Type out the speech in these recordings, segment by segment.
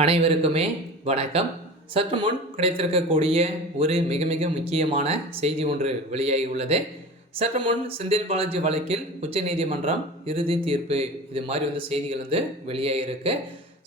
அனைவருக்குமே வணக்கம். சற்று முன் கிடைத்திருக்கக்கூடிய ஒரு மிக மிக முக்கியமான செய்தி ஒன்று வெளியாகி உள்ளது. சற்று முன் செந்தில் பாலாஜி வழக்கில் உச்சநீதிமன்றம் இறுதி தீர்ப்பு, இது மாதிரி செய்திகள் வெளியாகிருக்கு.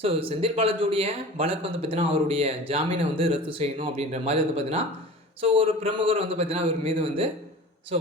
ஸோ செந்தில் பாலாஜியுடைய வழக்கு பார்த்தீங்கன்னா, அவருடைய ஜாமீனை ரத்து செய்யணும் அப்படின்ற மாதிரி பார்த்தீங்கன்னா, ஸோ ஒரு பிரமுகர் பார்த்தீங்கன்னா அவர் மீது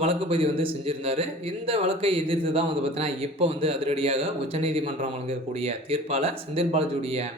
வழக்கு பதிவு செஞ்சுருந்தார். இந்த வழக்கை எதிர்த்து தான் பார்த்தீங்கன்னா இப்போ அதிரடியாக உச்சநீதிமன்றம் வழங்கக்கூடிய தீர்ப்பால் செந்தில் பாலாஜியுடைய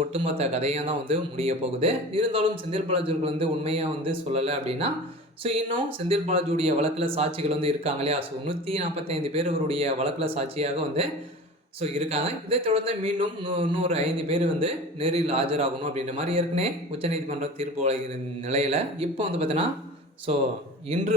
ஒட்டுமொத்த கதையாக தான் முடிய போகுது. இருந்தாலும் செந்தில் பாலாஜி அவர்கள் உண்மையாக சொல்லலை அப்படின்னா, இன்னும் செந்தில் பாலாஜியுடைய வழக்கில் சாட்சிகள் இருக்காங்க இல்லையா? 145 பேர் அவருடைய வழக்கில் சாட்சியாக இருக்காங்க. இதை தொடர்ந்து மீண்டும் இன்னொரு 5 பேர் நேரில் ஆஜராகணும் அப்படின்ற மாதிரி ஏற்கனவே உச்சநீதிமன்றம் தீர்ப்பு வழங்கிற நிலையில் இப்போ பார்த்தீங்கன்னா, இன்று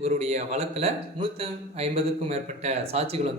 இவருடைய வழக்கில் 150க்கும் மேற்பட்ட சாட்சிகள்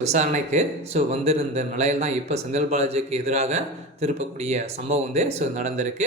விசாரணைக்கு வந்திருந்த நிலையில் தான் இப்போ செந்தில் பாலாஜிக்கு எதிராக திருப்பக்கூடிய சம்பவம் நடந்திருக்கு.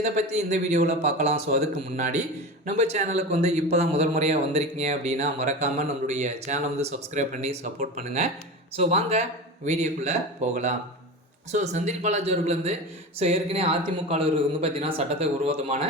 இதை பற்றி இந்த வீடியோவில் பார்க்கலாம். அதுக்கு முன்னாடி நம்ம சேனலுக்கு இப்போ தான் முதல் முறையாக வந்திருக்கீங்க அப்படின்னா மறக்காமல் நம்மளுடைய சேனலை சப்ஸ்கிரைப் பண்ணி சப்போர்ட் பண்ணுங்கள். வாங்க வீடியோக்குள்ளே போகலாம். செந்தில் பாலாஜி அவர்கள் ஏற்கனவே அதிமுகவில் பார்த்தீங்கன்னா சட்டத்துக்கு விரோதமான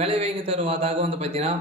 வேலைவாய்ப்பு தருவதாக பார்த்தீங்கன்னா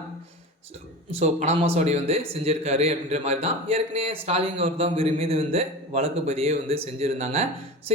பண மோசடி செஞ்சுருக்காரு அப்படின்ற மாதிரி தான் ஏற்கனவே ஸ்டாலின் அவர் தான் இவர் மீது வழக்கு பதியை செஞ்சுருந்தாங்க.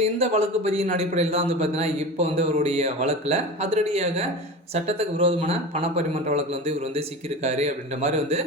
இந்த வழக்கு பதியின் அடிப்படையில் தான் பார்த்தீங்கன்னா இப்போ அவருடைய வழக்கில் அதிரடியாக சட்டத்துக்கு விரோதமான பணப்பரிமாற்ற வழக்கில் இவர் சிக்கியிருக்காரு அப்படின்ற மாதிரி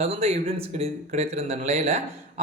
தகுந்த எவிடன்ஸ் கிடைத்திருந்த நிலையில்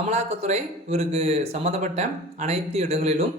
அமலாக்கத்துறை இவருக்கு சம்மந்தப்பட்ட அனைத்து இடங்களிலும்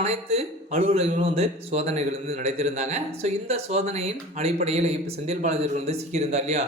அனைத்து அலுவலர்களும் சோதனைகள் நடத்தியிருந்தாங்க. இந்த சோதனையின் அடிப்படையில் இப்போ செந்தில் பாலாஜி அவர்கள் சிக்கியிருந்தார் இல்லையா?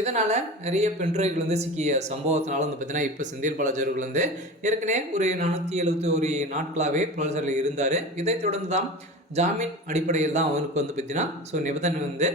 இதனால் நிறைய பெண்ட்ரைவ்கள் சிக்கிய சம்பவத்தினால பார்த்தீங்கன்னா இப்போ செந்தில் பாலாஜி அவர்கள் ஏற்கனவே ஒரு 471 நாட்களாகவே புலசரில் இருந்தார். இதை தொடர்ந்து தான் ஜாமீன் அடிப்படையில் தான் அவருக்கு பார்த்தீங்கன்னா நிபந்தனை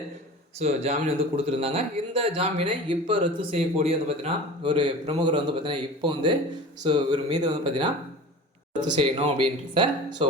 ஜாமீன் கொடுத்துருந்தாங்க. இந்த ஜாமீனை இப்போ ரத்து செய்யக்கூடிய பார்த்தீங்கன்னா ஒரு பிரமுகர் பார்த்தீங்கன்னா இப்போ இவர் மீது பார்த்தீங்கன்னா ரத்து செய்யணும் அப்படின்றத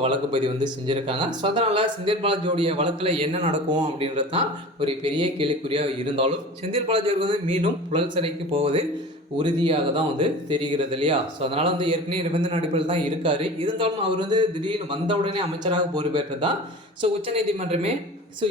வழக்கு பதிவு செஞ்சுருக்காங்க. அதனால் செந்தில் பாலாஜியோடைய வழக்கில் என்ன நடக்கும் அப்படின்றது தான் ஒரு பெரிய கேள்விக்குறியாக இருந்தாலும் செந்தில் பாலாஜி அவர்கள் மீண்டும் புழல் சிறைக்கு போவது உறுதியாக தான் தெரிகிறது இல்லையா? அதனால் ஏற்கனவே நிபந்தனை அடிப்படையில் தான் இருக்கார். இருந்தாலும் அவர் திடீர்னு வந்த உடனே அமைச்சராக பொறுப்பேற்றது தான் உச்சநீதிமன்றமே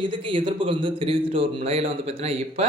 இதுக்கு எதிர்ப்புகள் தெரிவித்துட்டு ஒரு நிலையில் பார்த்தீங்கன்னா இப்போ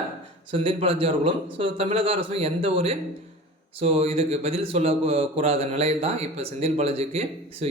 செந்தில் பாலாஜி அவர்களும் தமிழக அரசும் எந்த ஒரு இதுக்கு பதில் சொல்ல கூறாத நிலையில் தான் இப்போ செந்தில் பாலாஜிக்கு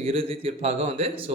இறுதி தீர்ப்பாக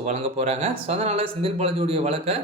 வழங்க போகிறாங்க. அதனால் செந்தில் பாலாஜியுடைய வழக்கை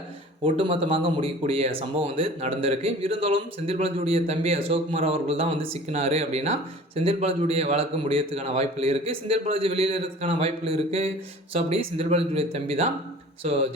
ஒட்டுமொத்தமாக முடியக்கூடிய சம்பவம் நடந்திருக்கு. இருந்தாலும் செந்தில் பாலாஜியுடைய தம்பி அசோக்குமார் அவர்கள் தான் சிக்கினார் அப்படின்னா செந்தில் பாலாஜியுடைய வழக்கு முடியறதுக்கான வாய்ப்புகள் இருக்குது. செந்தில் பாலாஜி வெளியில் இருக்கிறதுக்கான வாய்ப்புகள் இருக்குது. அப்படி செந்தில் பாலாஜியுடைய தம்பி தான்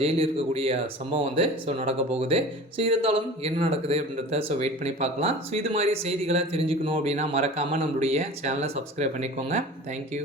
ஜெயிலில் இருக்கக்கூடிய சம்பவம் நடக்க போகுது. இருந்தாலும் என்ன நடக்குது அப்படின்றத வெயிட் பண்ணி பார்க்கலாம். இது மாதிரி செய்திகளை தெரிஞ்சுக்கணும் அப்படின்னா மறக்காமல் நம்மளுடைய சேனலை சப்ஸ்கிரைப் பண்ணிக்கோங்க. தேங்க்யூ.